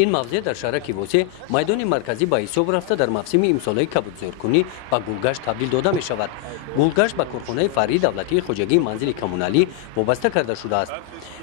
این موضع در شهر واسه میدان مرکزی به حساب رفته در موسم امسال کبودزورکنی به گلگشت تبدیل داده می شود. گلگشت به کارخانه فرعی دولتی خوجگی منزل کمونالی وابسته کرده شده است.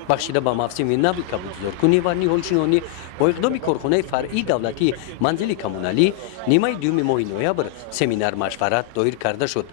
بخشیده به موسم نو کبودزورکنی و نهالشینانی با اقدام کارخانه فرعی دولتی منزل کمونالی نیمه دوم ماه نوامبر سمینار مشورت دایر کرده شد.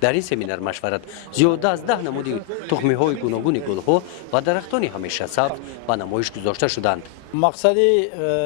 در این سمینار مشورت زیاده از 10 نمود تخم‌های گوناگون گل‌ها و درختان همیشه سبز به نمایش گذاشته شدند. مقصد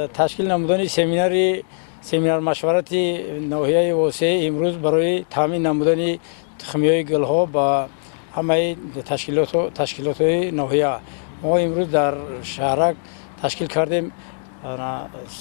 تشکیل نمودن سمینار مشورت ناحیه واسه امروز برای تامین نمودن تخم‌های گل‌ها با همه تشکیلات ناحیه. ما امروز در شهرک تشکیل کردیم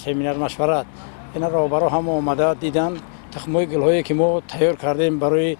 سمینار مشورت. اینا را برای هم آمده دیدن تخم‌های گل‌هایی که ما تیار کردیم برای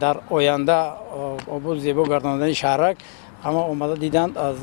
در آینده آباد زیبا گرداندن شهرک. اما آمده دیدند از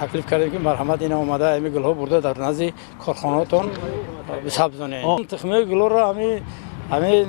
تکلیف کردیم که مرحمت اینا آمده همین گل‌ها برده در نزد کارخانه‌تون بسازونید. تخم‌های گل‌ها را همین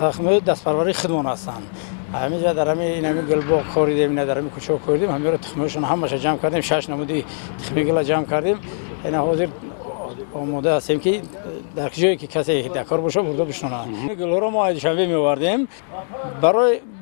تخم‌های دستپروری خودمان هستند. همینجا در همین گل باغ کاریدیم، نه در همین کوچه کاریدیم. همین رو تخم‌هاشون همش جمع کردیم، 6 نمودی تخم گل جمع کردیم. اینا حاضر آماده هستیم که در جایی که کسی در کار باشه برده بشنونه. گل‌ها رو ما شنبه می‌آوردیم.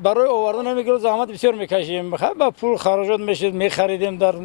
برای آوردن همین گل زحمت بسیار می‌کشیم. با پول خراجات میشد، می‌خریدیم در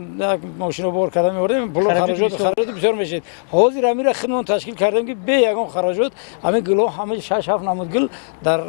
ماشین بار کردن می‌آوردیم. پول خراجات بسیار میشد. حاضر همین را خودمون تشکیل کردیم که به یگان خراجات همین گل‌ها همه 6 7 نمود گل در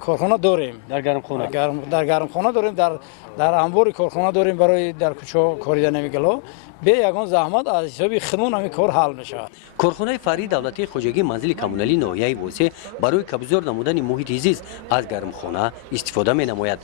کارخانه داریم. در گرمخانه داریم، در انبار کارخانه داریم برای در کوچه کاریدن همین گل‌ها. به یگان زحمت از حساب خودمون همین کار حل میشه. کارخانه فرعی دولتی خوجگی منزل کمونالی ناحیه واسه برای کبوتر نمودن محیط زیست از گرمخانه استفاده می نماید.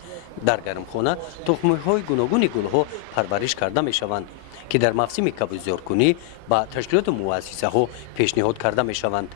در گرمخانه تخم‌های گوناگون گل‌ها پرورش کرده می شوند که در موسم کبوترکنی با تشکیلات مؤسسه ها پیشنهاد کرده می شوند.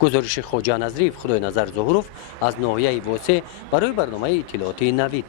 گزارش خواجه نظریف خدای نظر ظهوروف از ناحیه واسه برای برنامه اطلاعاتی نوید.